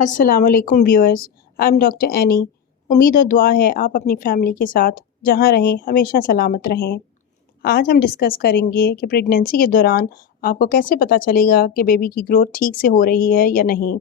अस्सलाम वालेकुम viewers. I am doctor any. उम्मीद और दुआ है आप अपनी फैमिली के साथ जहाँ रहें हमेशा सलामत रहें। आज हम डिस्कस करेंगे कि प्रेगनेंसी के दौरान आपको कैसे पता चलेगा कि बेबी की ग्रोथ ठीक से हो रही है या नहीं।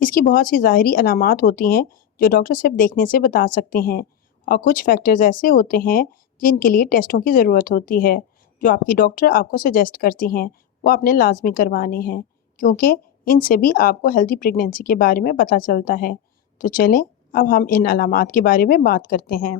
इसकी बहुत सी ज़ाहिरी अलामात होती हैं जो डॉक्टर सिर्फ देखने से बता सकते हैं, और कुछ फैक्टर्स ऐसे होते हैं जिनके लिए टेस्टों की ज़रूरत होती है, जो आपकी डॉक्टर आपको सजेस्ट करती हैं वो आपने लाजमी करवाने हैं, क्योंकि इनसे भी आपको हेल्दी प्रेगनेंसी के बारे में पता चलता है। तो चलें अब हम इन अलामात के बारे में बात करते हैं।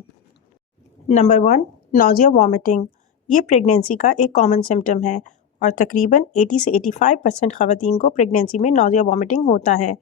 Number 1, nausea vomiting. ये प्रेगनेंसी का एक कॉमन सिम्टम है और तकरीबन 80 से 85% ख़वातीन को प्रेगनेंसी में नौजिया वॉमिटिंग होता है,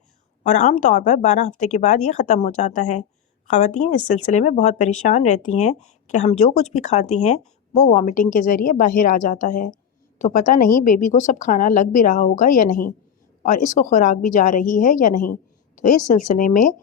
और आम तौर पर 12 हफ्ते के बाद ये ख़त्म हो जाता है। ख़वातीन इस सिलसिले में बहुत परेशान रहती हैं कि हम जो कुछ भी खाती हैं वो वॉमिटिंग के ज़रिए बाहर आ जाता है, तो पता नहीं बेबी को सब खाना लग भी रहा होगा या नहीं, और इसको खुराक भी जा रही है या नहीं। तो इस सिलसिले में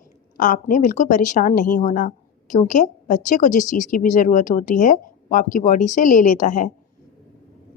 आपने बिल्कुल परेशान नहीं होना, क्योंकि बच्चे को जिस चीज़ की भी ज़रूरत होती है वो आपकी बॉडी से ले लेता है।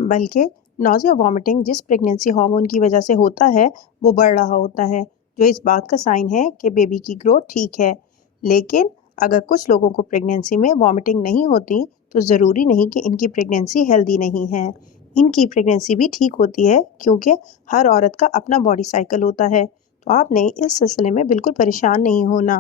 बल्कि नौज़िया वॉमिटिंग जिस प्रेगनेंसी हार्मोन की वजह से होता है वो बढ़ रहा होता है, जो इस बात का साइन है कि बेबी की ग्रोथ ठीक है। लेकिन अगर कुछ लोगों को प्रेगनेंसी में वॉमिटिंग नहीं होती तो ज़रूरी नहीं कि इनकी प्रेगनेंसी हेल्दी नहीं है। इनकी प्रेगनेंसी भी ठीक होती है, क्योंकि हर औरत का अपना बॉडी साइकिल होता है, तो आपने इस सिलसिले में बिल्कुल परेशान नहीं होना।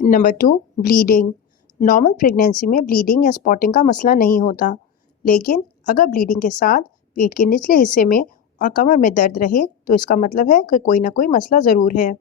Number 2, bleeding. नॉर्मल प्रेगनेंसी में ब्लीडिंग या स्पॉटिंग का मसला नहीं होता, लेकिन अगर ब्लीडिंग के साथ पेट के निचले हिस्से में और कमर में दर्द रहे तो इसका मतलब है कि कोई ना कोई मसला ज़रूर है।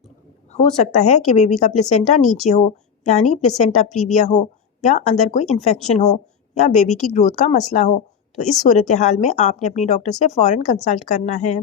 हो सकता है कि बेबी का प्लेसेंटा नीचे हो, यानी प्लेसेंटा प्रीविया हो, या अंदर कोई इन्फेक्शन हो, या बेबी की ग्रोथ का मसला हो। तो इस सूरत हाल में आपने अपनी डॉक्टर से फ़ौरन कंसल्ट करना है।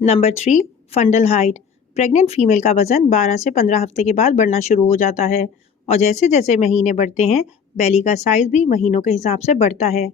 Number 3, fundal height. Pregnant female का वज़न 12 से 15 हफ्ते के बाद बढ़ना शुरू हो जाता है, और जैसे जैसे महीने बढ़ते हैं बेली का साइज़ भी महीनों के हिसाब से बढ़ता है।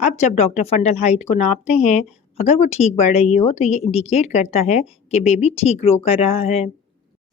अब जब डॉक्टर फंडल हाइट को नापते हैं, अगर वो ठीक बढ़ रही हो तो ये इंडिकेट करता है कि बेबी ठीक ग्रो कर रहा है,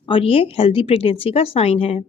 और ये हेल्दी प्रेगनेंसी का साइन है।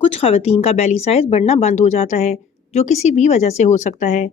कुछ ख़वातीन का बेली साइज़ बढ़ना बंद हो जाता है, जो किसी भी वजह से हो सकता है।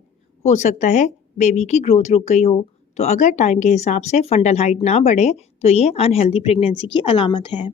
हो सकता है बेबी की ग्रोथ रुक गई हो, तो अगर टाइम के हिसाब से फंडल हाइट ना बढ़े तो ये अनहेल्दी प्रेगनेंसी की अलामत है।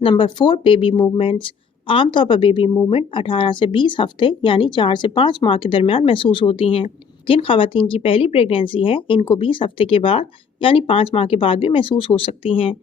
Number 4, baby movements. आमतौर पर बेबी मूवमेंट 18 से 20 हफ्ते यानी 4 से 5 माह के दरमियान महसूस होती हैं। जिन ख़वातीन की पहली प्रेगनेंसी है इनको 20 हफ्ते के बाद यानी 5 माह के बाद भी महसूस हो सकती हैं,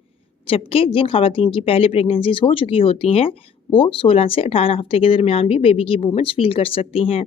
जबकि जिन ख़वातीन की पहले प्रेगनेंसीज हो चुकी होती हैं वो 16 से 18 हफ्ते के दरमियान भी बेबी की मूवमेंट्स फील कर सकती हैं।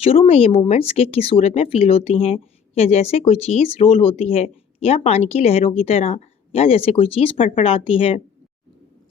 शुरू में ये मूवमेंट्स किक की सूरत में फील होती हैं, या जैसे कोई चीज़ रोल होती है, या पानी की लहरों की तरह, या जैसे कोई चीज़ फड़फड़ाती है।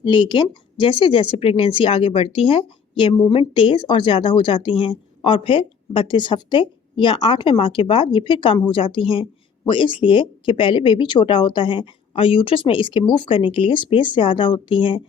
लेकिन जैसे जैसे प्रेगनेंसी आगे बढ़ती है ये मूवमेंट तेज़ और ज़्यादा हो जाती हैं, और फिर 32 हफ्ते या 8वें माह के बाद ये फिर कम हो जाती हैं। वो इसलिए कि पहले बेबी छोटा होता है और यूट्रस में इसके मूव करने के लिए स्पेस ज़्यादा होती है।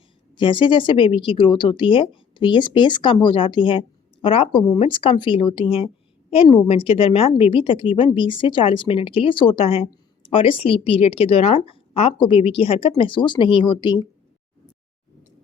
जैसे जैसे बेबी की ग्रोथ होती है तो ये स्पेस कम हो जाती है और आपको मूवमेंट्स कम फील होती हैं। इन मूवमेंट्स के दरमियान बेबी तकरीबन 20 से 40 मिनट के लिए सोता है, और इस स्लीप पीरियड के दौरान आपको बेबी की हरकत महसूस नहीं होती।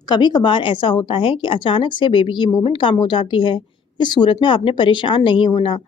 कभी कभार ऐसा होता है कि अचानक से बेबी की मूवमेंट कम हो जाती है। इस सूरत में आपने परेशान नहीं होना।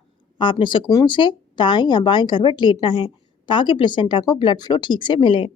आपने सुकून से दाएं या बाएं करवट लेटना है ताकि प्लेसेंटा को ब्लड फ्लो ठीक से मिले।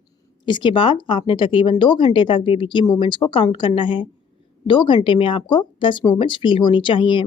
इसके बाद आपने तकरीबन 2 घंटे तक बेबी की मूवमेंट्स को काउंट करना है। 2 घंटे में आपको 10 मूवमेंट्स फील होनी चाहिए।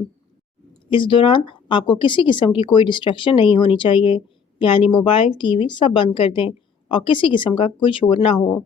इस दौरान आपको किसी किस्म की कोई डिस्ट्रैक्शन नहीं होनी चाहिए, यानी मोबाइल, टीवी सब बंद कर दें और किसी किस्म का कोई शोर ना हो।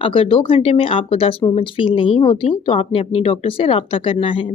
अगर 2 घंटे में आपको 10 मूवमेंट्स फील नहीं होती तो आपने अपनी डॉक्टर से रब्ता करना है।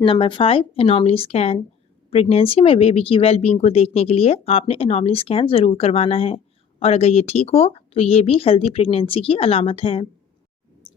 Number 5, anomaly scan. प्रेगनेंसी में बेबी की वेलबींग को देखने के लिए आपने एनॉमली स्कैन ज़रूर करवाना है, और अगर ये ठीक हो तो ये भी हेल्दी प्रेगनेंसी की अलामत है।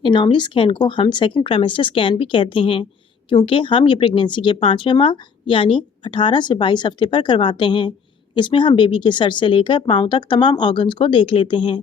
एनॉमली स्कैन को हम सेकंड ट्राइमेस्टर स्कैन भी कहते हैं, क्योंकि हम ये प्रेगनेंसी के 5वें माह यानी 18 से 22 हफ्ते पर करवाते हैं। इसमें हम बेबी के सर से लेकर पाँव तक तमाम ऑर्गन्स को देख लेते हैं।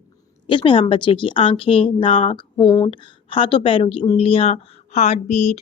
इसमें हम बच्चे की आंखें, नाक, होंठ, हाथों पैरों की उंगलियां, heart beat,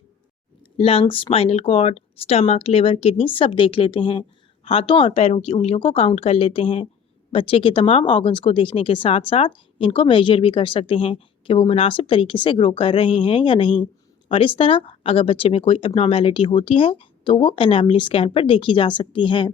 lungs, spinal cord, stomach, liver, kidney सब देख लेते हैं। हाथों और पैरों की उंगलियों को काउंट कर लेते हैं। बच्चे के तमाम ऑर्गन्स को देखने के साथ साथ इनको मेजर भी कर सकते हैं कि वो मुनासिब तरीके से ग्रो कर रहे हैं या नहीं, और इस तरह अगर बच्चे में कोई एबनॉर्मेलिटी होती है तो वो एनॉमली स्कैन पर देखी जा सकती है।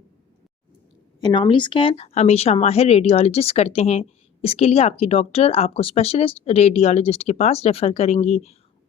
एनॉमली स्कैन हमेशा माहिर रेडियोलॉजिस्ट करते हैं। इसके लिए आपकी डॉक्टर आपको स्पेशलिस्ट रेडियोलॉजिस्ट के पास रेफ़र करेंगी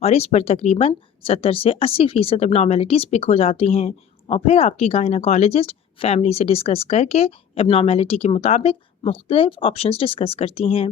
और इस पर तकरीबन 70 से 80% एबनॉर्मेलिटीज़ पिक हो जाती हैं और फिर आपकी गायनाकोलॉजिस्ट फैमिली से डिस्कस करके एबनॉर्मेलिटी के मुताबिक मुख्तलिफ ऑप्शंस डिस्कस करती हैं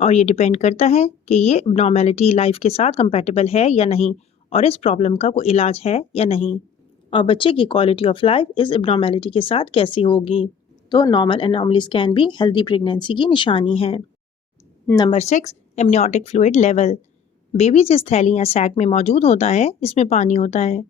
और ये डिपेंड करता है कि ये एबनॉर्मेलिटी लाइफ के साथ कंपैटिबल है या नहीं और इस प्रॉब्लम का कोई इलाज है या नहीं और बच्चे की क्वालिटी ऑफ लाइफ इस एबनॉर्मेलिटी के साथ कैसी होगी। तो नॉर्मल एनॉमली स्कैन भी हेल्दी प्रेगनेंसी की निशानी है। Number 6, amniotic fluid level. Baby जिस थैली या सैक में मौजूद होता है इसमें पानी होता है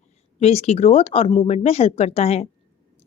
जो इसकी ग्रोथ और मूवमेंट में हेल्प करता है।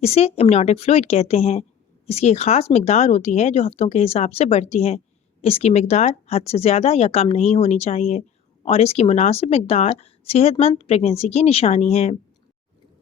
इसे एमनियोटिक फ्लूइड कहते हैं। इसकी एक ख़ास मिकदार होती है जो हफ्तों के हिसाब से बढ़ती है। इसकी मिकदार हद से ज़्यादा या कम नहीं होनी चाहिए और इसकी मुनासिब मिकदार सेहतमंद प्रेगनेंसी की निशानी है।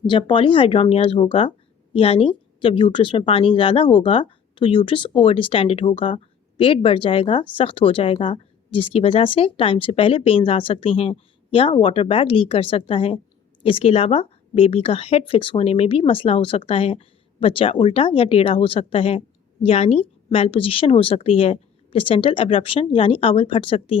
जब पॉलीहाइड्रोमनियाज होगा यानी जब यूट्रस में पानी ज़्यादा होगा तो यूट्रस ओवर डिस्टेंडेड होगा, पेट बढ़ जाएगा, सख्त हो जाएगा, जिसकी वजह से टाइम से पहले पेन्स आ सकती हैं या वाटर बैग लीक कर सकता है। इसके अलावा बेबी का हेड फिक्स होने में भी मसला हो सकता है। बच्चा उल्टा या टेढ़ा हो सकता है यानी मेल पोजीशन हो सकती है, प्लेसेंटल एब्रप्शन यानी अवल फट सकती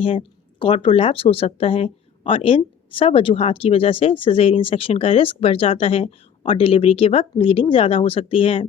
है, कॉर्ड प्रोलैप्स हो सकता है और इन सब वजूहात की वजह से सिजेरियन सेक्शन का रिस्क बढ़ जाता है और डिलीवरी के वक्त ब्लीडिंग ज़्यादा हो सकती है।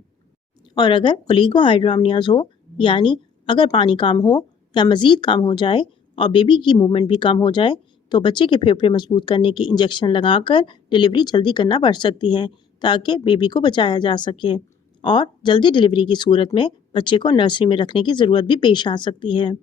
और अगर ओलिगोहाइड्रोमनियाज हो यानी अगर पानी कम हो या मज़ीद कम हो जाए और बेबी की मूवमेंट भी कम हो जाए तो बच्चे के फेफड़े मजबूत करने की इंजेक्शन लगाकर डिलीवरी जल्दी करना पड़ सकती है ताकि बेबी को बचाया जा सके और जल्दी डिलीवरी की सूरत में बच्चे को नर्सरी में रखने की ज़रूरत भी पेश आ सकती है।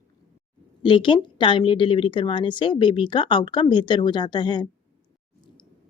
लेकिन टाइमली डिलीवरी करवाने से बेबी का आउटकम बेहतर हो जाता है।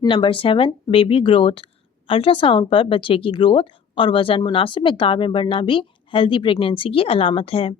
Number 7, baby growth. अल्ट्रासाउंड पर बच्चे की ग्रोथ और वज़न मुनासिब मिक़दार में बढ़ना भी हेल्दी प्रेगनेंसी की अलामत है।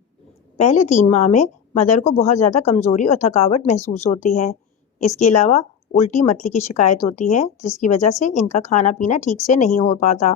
पहले 3 माह में मदर को बहुत ज़्यादा कमज़ोरी और थकावट महसूस होती है। इसके अलावा उल्टी मतली की शिकायत होती है जिसकी वजह से इनका खाना पीना ठीक से नहीं हो पाता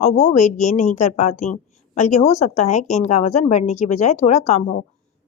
और वो वेट गेन नहीं कर पाती, बल्कि हो सकता है कि इनका वज़न बढ़ने की बजाय थोड़ा कम हो।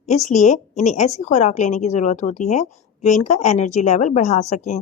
इसलिए इन्हें ऐसी खुराक लेने की ज़रूरत होती है जो इनका एनर्जी लेवल बढ़ा सकें।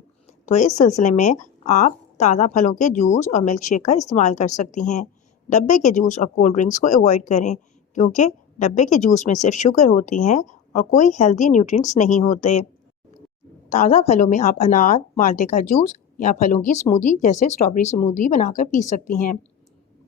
तो इस सिलसिले में आप ताज़ा फलों के जूस और मिल्क शेक का इस्तेमाल कर सकती हैं। डब्बे के जूस और कोल्ड ड्रिंक्स को अवॉइड करें क्योंकि डब्बे के जूस में सिर्फ शुगर होती है और कोई हेल्दी न्यूट्रिएंट्स नहीं होते। ताज़ा फलों में आप अनार, माल्टे का जूस या फलों की स्मूदी जैसे स्ट्रॉबेरी स्मूदी बनाकर पी सकती हैं।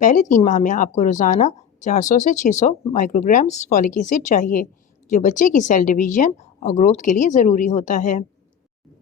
पहले 3 माह में आपको रोज़ाना 400 से 600 माइक्रोग्राम्स फॉलिक एसिड चाहिए जो बच्चे की सेल डिवीजन और ग्रोथ के लिए ज़रूरी होता है।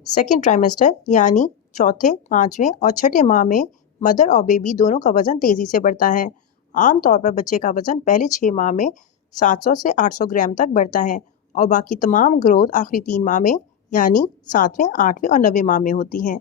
सेकेंड ट्राइमेस्टर यानी चौथे, 5वें और 6ठे माह में मदर और बेबी दोनों का वज़न तेज़ी से बढ़ता है। आमतौर पर बच्चे का वज़न पहले 6 माह में 700 से 800 ग्राम तक बढ़ता है और बाकी तमाम ग्रोथ आखिरी 3 माह में यानी 7वें, 8वें और 9वें माह में होती है।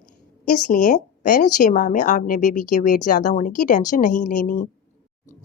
इसलिए पहले 6 माह में आपने बेबी के वेट ज़्यादा होने की टेंशन नहीं लेनी।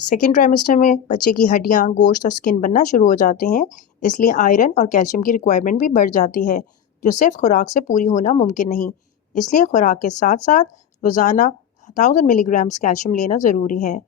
सेकेंड ट्राइमेस्टर में बच्चे की हड्डियाँ, गोश्त और स्किन बनना शुरू हो जाते हैं, इसलिए आयरन और कैल्शियम की रिक्वायरमेंट भी बढ़ जाती है जो सिर्फ खुराक से पूरी होना मुमकिन नहीं। इसलिए खुराक के साथ साथ रोज़ाना 1000 मिलीग्राम्स कैल्शियम लेना ज़रूरी है।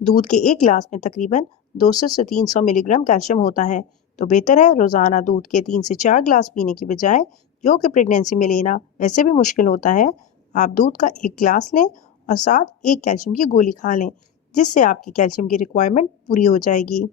दूध के एक गिलास में तकरीबन 200 से 300 मिलीग्राम कैल्शियम होता है, तो बेहतर है रोज़ाना दूध के 3 से 4 गिलास पीने की बजाय, जो कि प्रेगनेंसी में लेना वैसे भी मुश्किल होता है। आप दूध का एक गिलास लें और साथ एक कैल्शियम की गोली खा लें जिससे आपकी कैल्शियम की रिक्वायरमेंट पूरी हो जाएगी।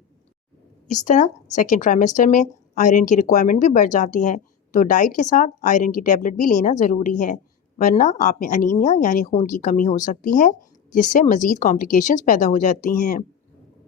इस तरह सेकेंड ट्राइमेस्टर में आयरन की रिक्वायरमेंट भी बढ़ जाती है, तो डाइट के साथ आयरन की टेबलेट भी लेना ज़रूरी है, वरना आप में अनीमिया यानी खून की कमी हो सकती है जिससे मज़ीद कॉम्प्लिकेशंस पैदा हो जाती हैं।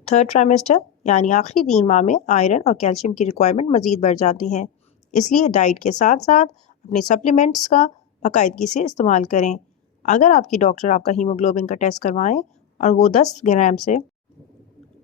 थर्ड ट्राइमेस्टर यानी आखिरी 3 माह में आयरन और कैल्शियम की रिक्वायरमेंट मज़ीद बढ़ जाती है, इसलिए डाइट के साथ साथ अपने सप्लीमेंट्स का बाकायदगी से इस्तेमाल करें। अगर आपकी डॉक्टर आपका हीमोग्लोबिन का टेस्ट करवाएं और वो 10 ग्राम से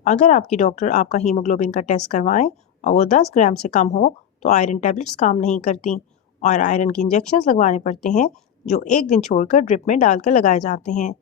अगर आपकी डॉक्टर आपका हीमोग्लोबिन का टेस्ट करवाएं और वो 10 ग्राम से कम हो तो आयरन टैबलेट्स काम नहीं करती और आयरन के इंजेक्शन्स लगवाने पड़ते हैं जो एक दिन छोड़कर ड्रिप में डालकर लगाए जाते हैं।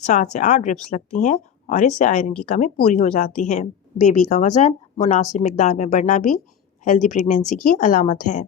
7 से 8 ड्रिप्स लगती हैं और इससे आयरन की कमी पूरी हो जाती है। बेबी का वज़न मुनासिब मिकदार में बढ़ना भी हेल्दी प्रेगनेंसी की अलामत है।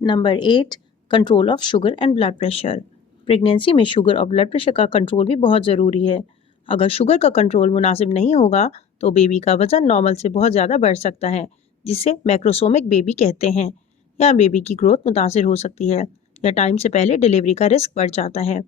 Number 8, control of sugar and blood pressure. Pregnancy में शुगर और ब्लड प्रेशर का कंट्रोल भी बहुत ज़रूरी है। अगर शुगर का कंट्रोल मुनासिब नहीं होगा तो बेबी का वज़न नॉर्मल से बहुत ज़्यादा बढ़ सकता है जिसे मैक्रोसोमिक बेबी कहते हैं, या बेबी की ग्रोथ मुतासिर हो सकती है या टाइम से पहले डिलीवरी का रिस्क बढ़ जाता है।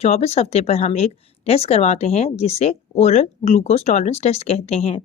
24 हफ्ते पर हम एक टेस्ट करवाते हैं जिसे ओरल ग्लूकोज टॉलरेंस टेस्ट कहते हैं।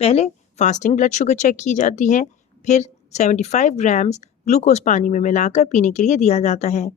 पहले फास्टिंग ब्लड शुगर चेक की जाती है। फिर 75 ग्राम्स ग्लूकोज पानी में मिलाकर पीने के लिए दिया जाता है।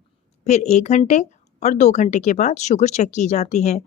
फिर 1 घंटे और 2 घंटे के बाद शुगर चेक की जाती है।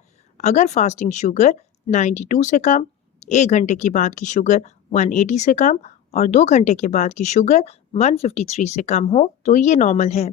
अगर फास्टिंग शुगर 92 से कम, 1 घंटे के बाद की शुगर 180 से कम और 2 घंटे के बाद की शुगर 153 से कम हो तो ये नॉर्मल है।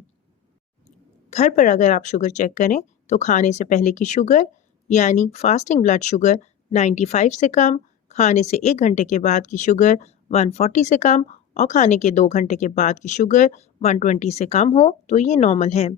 घर पर अगर आप शुगर चेक करें तो खाने से पहले की शुगर यानी फास्टिंग ब्लड शुगर 95 से कम, खाने से 1 घंटे के बाद की शुगर 140 से कम और खाने के 2 घंटे के बाद की शुगर 120 से कम हो तो ये नॉर्मल है।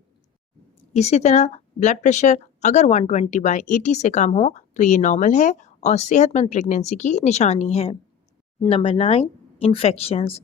इसी तरह ब्लड प्रेशर अगर 120/80 से कम हो तो ये नॉर्मल है और सेहतमंद प्रेगनेंसी की निशानी है। Number 9, infections.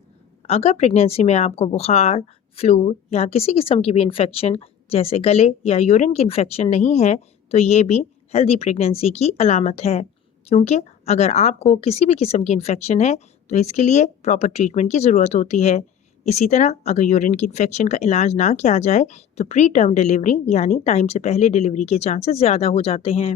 अगर प्रेगनेंसी में आपको बुखार, फ्लू या किसी किस्म की भी इन्फेक्शन जैसे गले या यूरिन की इन्फेक्शन नहीं है तो ये भी हेल्दी प्रेगनेंसी की अलामत है, क्योंकि अगर आपको किसी भी किस्म की इन्फेक्शन है तो इसके लिए प्रॉपर ट्रीटमेंट की ज़रूरत होती है। इसी तरह अगर यूरिन की इन्फेक्शन का इलाज ना किया जाए तो प्री टर्म डिलीवरी यानी टाइम से पहले डिलीवरी के चांसेस ज़्यादा हो जाते हैं।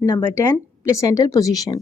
Number 10, placental position.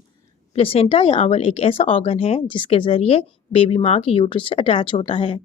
प्लेसेंटा या ओवल एक ऐसा ऑर्गन है जिसके ज़रिए बेबी माँ के यूट्रस से अटैच होता है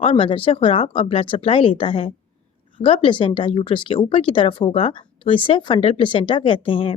और मदर से खुराक और ब्लड सप्लाई लेता है। अगर प्लेसेंटा यूट्रस के ऊपर की तरफ होगा तो इसे फंडल प्लेसेंटा कहते हैं।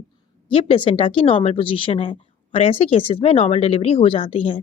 ये प्लेसेंटा की नॉर्मल पोजीशन है और ऐसे केसेस में नॉर्मल डिलीवरी हो जाती है।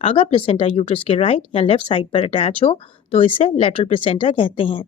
अगर प्लेसेंटा यूट्रस के राइट या लेफ्ट साइड पर अटैच हो तो इसे लेटरल प्लेसेंटा कहते हैं।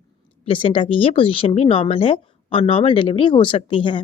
प्लेसेंटा की ये पोजीशन भी नॉर्मल है और नॉर्मल डिलीवरी हो सकती है।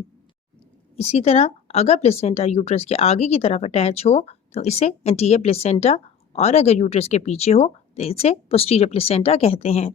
इसी तरह अगर प्लेसेंटा यूट्रस के आगे की तरफ अटैच हो तो इसे एंटीरियर प्लेसेंटा और अगर यूट्रस के पीछे हो तो इसे पोस्टीरियर प्लेसेंटा कहते हैं।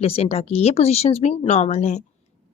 प्लेसेंटा की ये पोजीशंस भी नॉर्मल हैं,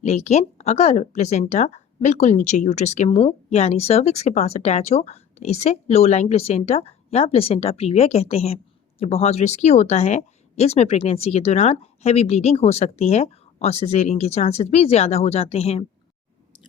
लेकिन अगर प्लेसेंटा बिल्कुल नीचे यूट्रस के मुंह यानी सर्विक्स के पास अटैच हो तो इसे लो लाइंग प्लेसेंटा या प्लेसेंटा प्रीविया कहते हैं। ये बहुत रिस्की होता है, इसमें प्रेगनेंसी के दौरान हैवी ब्लीडिंग हो सकती है और सिजेरियन के चांसेस भी ज़्यादा हो जाते हैं।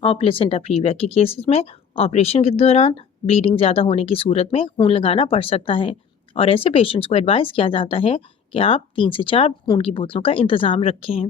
और प्लेसेंटा प्रीविया के केसेस में ऑपरेशन के दौरान ब्लीडिंग ज़्यादा होने की सूरत में खून लगाना पड़ सकता है और ऐसे पेशेंट्स को एडवाइस किया जाता है कि आप 3 से 4 खून की बोतलों का इंतज़ाम रखें।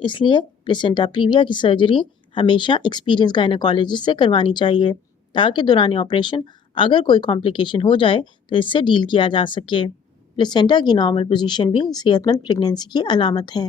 इसलिए प्लेसेंटा प्रीविया की सर्जरी हमेशा एक्सपीरियंस गायनेकोलॉजिस्ट से करवानी चाहिए ताकि दौरान ऑपरेशन अगर कोई कॉम्प्लिकेशन हो जाए तो इससे डील किया जा सके। प्लेसेंटा की नॉर्मल पोजीशन भी सेहतमंद प्रेगनेंसी की अलामत है।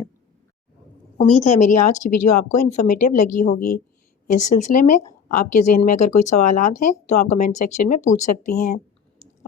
उम्मीद है मेरी आज की वीडियो आपको इन्फॉर्मेटिव लगी होगी। इस सिलसिले में आपके ज़हन में अगर कोई सवालात हैं तो आप कमेंट सेक्शन में पूछ सकती हैं।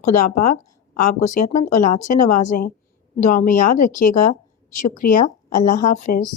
खुदा पाक आपको सेहतमंद औलाद से नवाजें। दुआ में याद रखिएगा। शुक्रिया। अल्लाह हाफ़िज़।